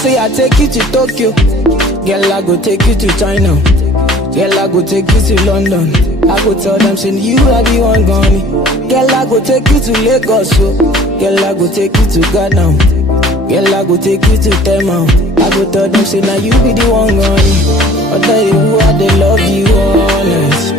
say I take you to Tokyo. Girl, I go take you to China. Girl, I go take you to London. I go tell them, say you are the one gone. Girl, I go take you to Lagos. So. Girl, I go take you to Ghana. Girl, I go take you to Tema. I go tell them, say now you be the one gone. I tell you who I they love you, honest,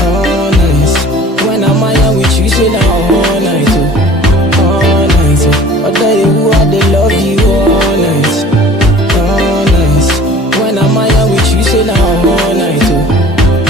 honest. When I'm out with you, say now all night, all night. I tell you who I they love you, honest, honest. When I'm out with you, say now all night,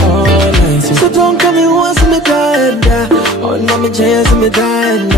all night. So don't come in once me die, oh no me chance me die,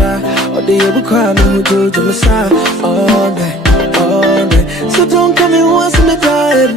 oh they ever cry me who do to my side all day, all day. So don't come in once me die,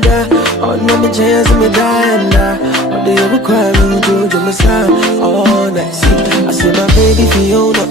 oh no me chance me die, oh they ever cry me who do to my side all day. See, I say my baby Fiona,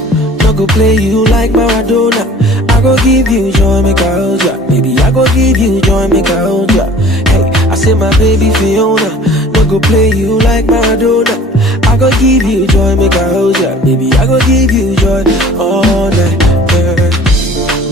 no go play you like Maradona. I go give you joy, make I hold ya. Baby, I go give you joy, make I hold ya. Hey, I say my baby Fiona, no go play you like Maradona. I go give you joy, make I hold ya. Baby, I go give you joy all night. Yeah.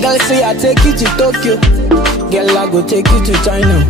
Girl, say I take you to Tokyo. Girl, I go take you to China.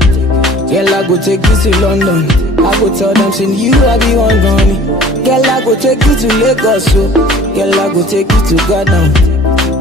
Girl, I go take you to London. I go tell them, say you are the one gone. Girl, I go take you to Lagos. So. Girl, I go take you to Ghana.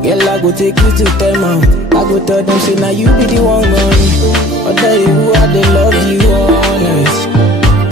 Girl, I go take you to Tema. I go tell them, say now you be the one gone. I tell you who I they love you, honest,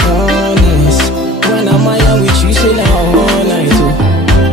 honest. When I'm out with you, say now all night,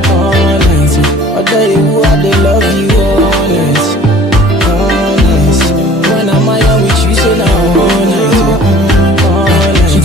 all night. I tell you who I they love you, honest, honest. When I'm out with you, say now all night, all night. So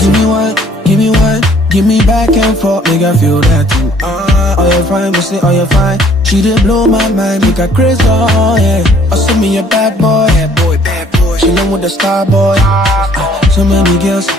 give me one, give me back and forth, make I feel that too. Oh you fine, we say oh you fine. She did blow my mind, make her crazy, oh yeah. Oh send me a bad boy, bad boy, bad boy. She love with the star boy. So many girls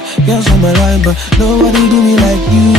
on my line, but nobody do me like you,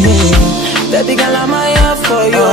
yeah. Baby girl, I'm out for you.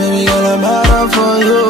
Baby girl, I'm out for you.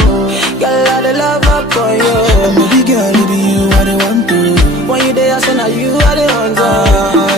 Girl, I the love up for you. Baby girl, it be you I the want to. When you there, I say now you are the one to.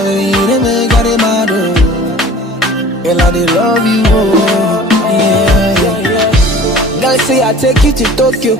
Baby, you the make I the mad, oh. Girl, I the love you, oh. Yeah. Girl, say I take you to Tokyo.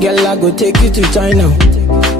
Girl, I go take you to China.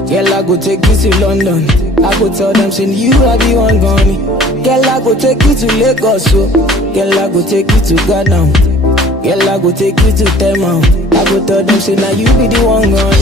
Girl, I go take you to London. I go tell them, say you are the one gone. Girl, I go take you to Lagos. So. Girl, I go take you to Ghana. Girl, I go take you to Tema. I go tell them, say now you be the one gone.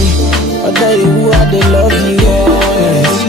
I tell you who I they love you, honest,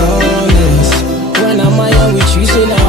honest. When I'm out with you, say now